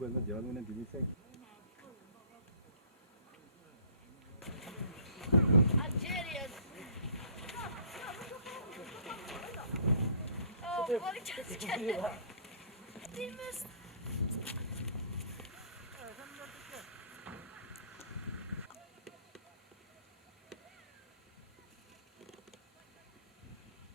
قلنا ديالو انا ندير ساكت Algerian. Oh, what just they missed.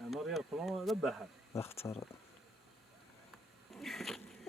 انا ريال بلون ذبحها اختار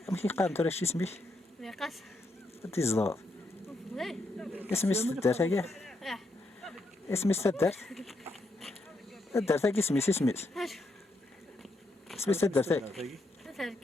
ماشي قام ترى شي سميك ميقاس. تيزلط وي. اسمي ستدار تاكي اسمي ستدار تدار تاكي اسمي هاش. اسمي ستدار تاكي تفرق.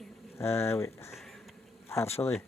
وي حرشلي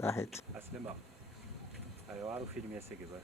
راحت عسلامة ايوا عارف فيلم يا ساكي باه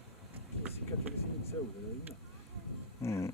سكات اللي نساو هنا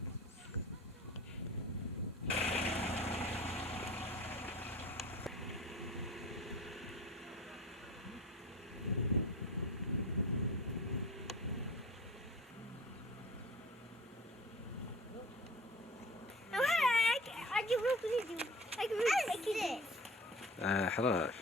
حراش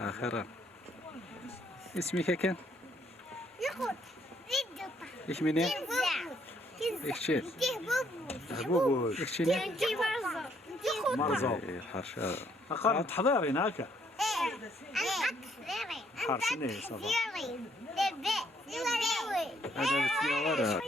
اخر اسمك كان ياخد ايش منين ايش بوبوش ايش كي مرزق. مرزق الحرشه اقارن تحضيري هناك حرشني صافا. هذا بس يا ورا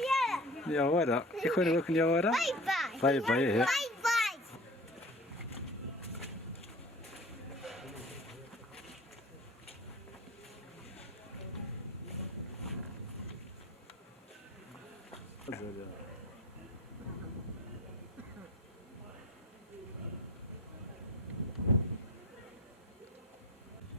يا ورا يكون وكن يا ورا باي باي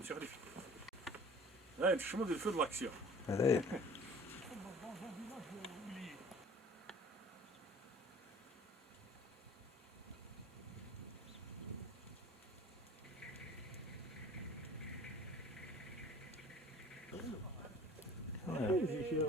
مشي خليفه هاي شنو دير في لاكسيون هذا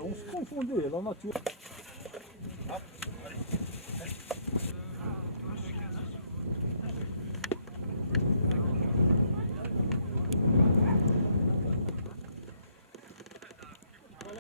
on se confondait la nature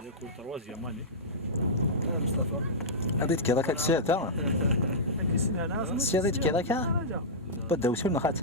يكون تروازيام ماني مصطفى هذيك كذا كتساتا كيسن هنا سيادتك كذا كا بدا وسولنا خات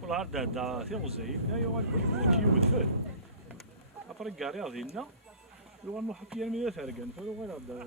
كل عرض دا في غزايل لا يوالكي ودفل ابري كاري ديالنا يوال نو حكي المية ثارقان فلو غير هذا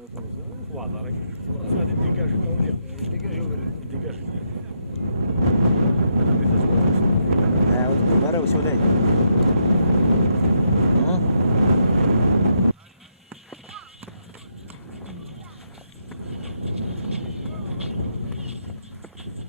واضح راك هذا الديكاج ولا وليا الديكاج عاود مرة وسولاي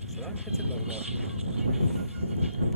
سلام حتى الأوضاع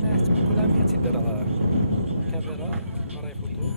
لا تكون كلها ميتين درا كاميرا راي فوتو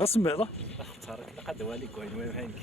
اسمي هذا اختارك لقد والي كوين وين هانك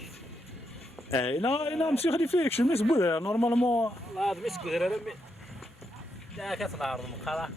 اي لا مشي خلي فيك شو مسبوع نورمالمون لا مسكو غير رمي لا كتنعرض مقالة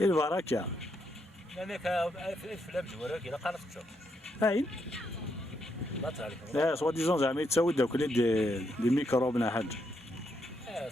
البركه لانك الفلام جوارك الى قالت تشوف اي لا تعرف لا سوا ديزون زعما يتساوي داك لي ميكروب ولا حاجه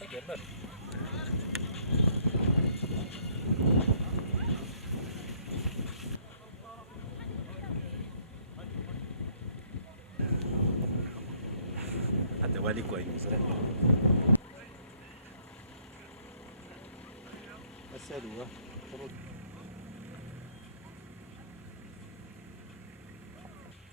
صدير ماشي هذا والي كوين مزرعه السالوه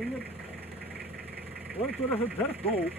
وين وانت ولا تدهر ضوء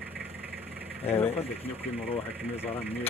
ايوه قدك نكون نروح كني زرا منين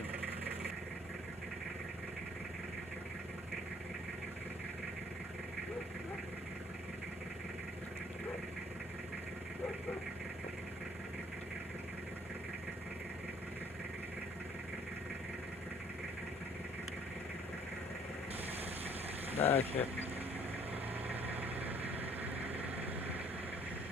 لا شيء.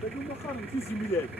تقول ما قارن تيزي ميلاد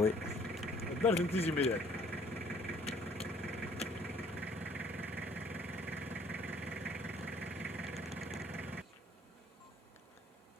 وي درت تيزي ميلاد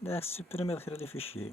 لا سوبريمير خير لي فيشي.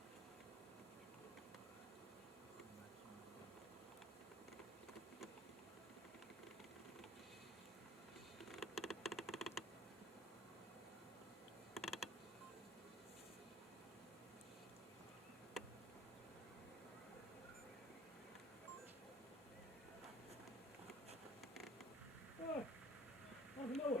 نوع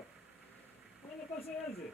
انا بس انزل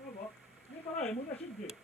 بابا مين برايم ولا شو بدير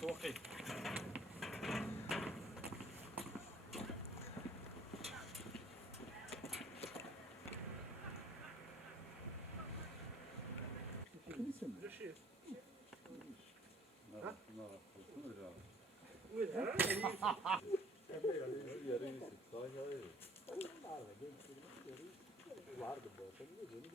توقيت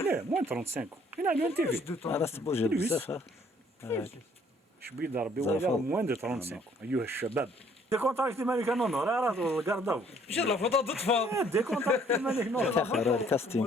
لا موان 35 هنا عندنا تي في راه سبوجي بزاف. شبيد ربي ولا موان دو 35 ايها الشباب ديكونتاكتي مالك نونو راه الكارداو مشي لا فوطا تطفى ديكونتاكتي مالك نونو تاخر الكاستينغ.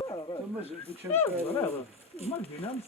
ما البنان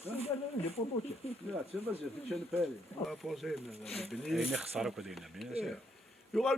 لي بوطوتي لا تما جا في تشان باري بوزي اللي خسارك ودينا بيان يقال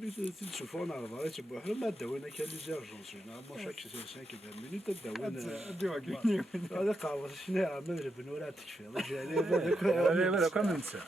بي تشوفون على ضريت بوحنا ما داوينا كان لي زيرجونس هنا مو شاك ساكن مينيت داوينا هذا قاوس شنو عمل بنورا تكفي لا كم ننسى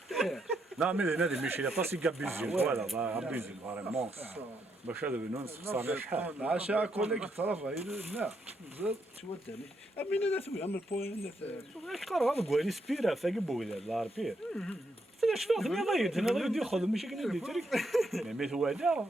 لا مي نادي مشي لا طاسي كابيزيو فوالا بيزيو فريمون باش هذا بنونس صار شحال عشا كوليك طرف لا زاد شو الثاني امين انا ثوي عمل بوين قرر هذا قوالي سبيرا فاقي بويدا لا ربير تلاش فاضي ما ضيد انا ضيد ياخذ ماشي كنا ندير ترك ميت هو هذا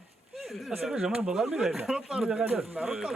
اصلا جمال بضل مي هنا مي غادر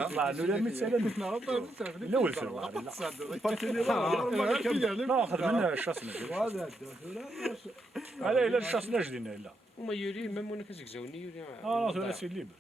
طلع له لا متسالم لا ولف باتيني لا اخذ منها الشاص هذا على الا الشاص نجدنا لا وما يوري ميم وانا كتزوني يوري لا سي ليبر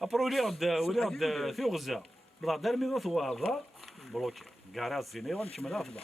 ابرو ولي في غزه بلا دار مي ثوا هذا بلوكي كاراج زيني ونكمل افضل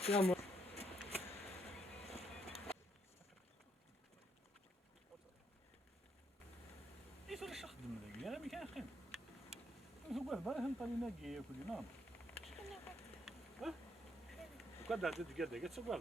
ايش اللي خدم ذاك انا مي كان خيم هو بالك نطلينا كي كل نهار وكذا تتقدر قلت سوال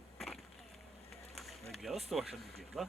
جلست واحد كده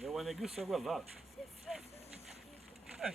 يا وانا قلت سوال ذا اي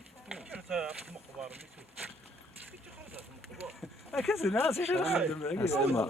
مقبار اكز الناس ايش خدم اسمع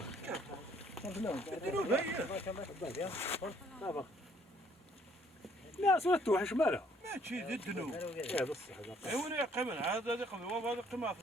ناس ولا توحش مالها ماشي ددنو ايه بصح هذا ايوه قبل هذا قبل وهذا قماط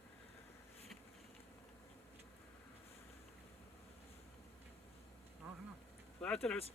طلعت العس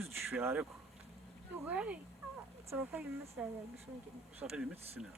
يزد شوي عليك وغيري تصرفي المسألة بشوي كده صافي لي 100 سنة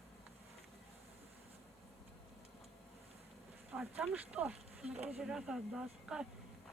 حتى مش طاح ما كيش رافع باسقة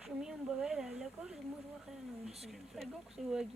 يومين بغيرها لا كل يموت وخير مسكين تلقوك سواقي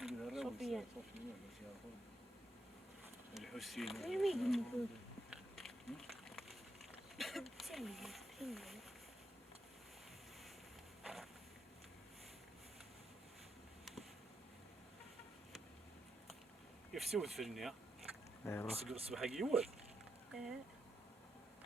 صوفيان. الحسين يمين المفروض يفسود في النية ايوا الصباح يوال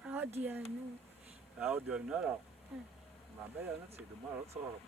عادي يعني عاود ديالنا لا مع بالي انا تسيدو ما تصغر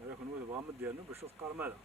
ولكن هو الغامض ديالنا باش تشوف قرمله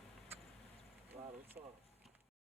صغار